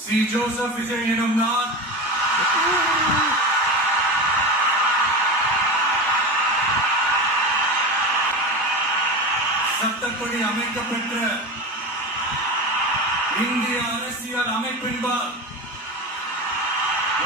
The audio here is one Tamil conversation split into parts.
சி. ஜோசப் விஜய் எனும் நான் சட்டப்படி அமைக்கப்பெற்ற இந்திய அரசியல் அமைப்பின்பால்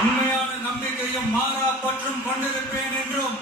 உண்மையான நம்பிக்கையும் மாறா பற்றும் கொண்டிருப்பேன் என்றும்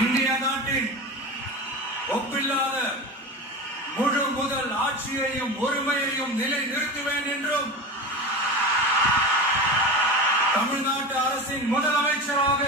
இந்திய நாட்டின் ஒப்பில்லாத முழு முதல் ஆட்சியையும் ஒருமையையும் நிலைநிறுத்துவேன் என்றும் தமிழ்நாட்டு அரசின் முதலமைச்சராக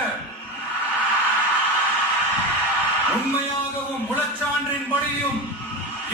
உண்மையாகவும் உளச்சான்றின்படியும்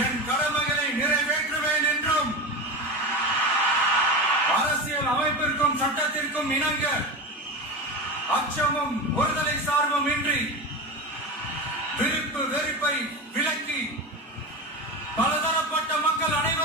என் கடமைகளை நிறைவேற்றுவேன் என்றும் அரசியல் அமைப்பிற்கும் சட்டத்திற்கும் இணங்க அச்சமும் ஒருதலை சார்பும் இன்றி விருப்பு வெறுப்பை விலக்கி பலதரப்பட்ட மக்கள் அனைவரும்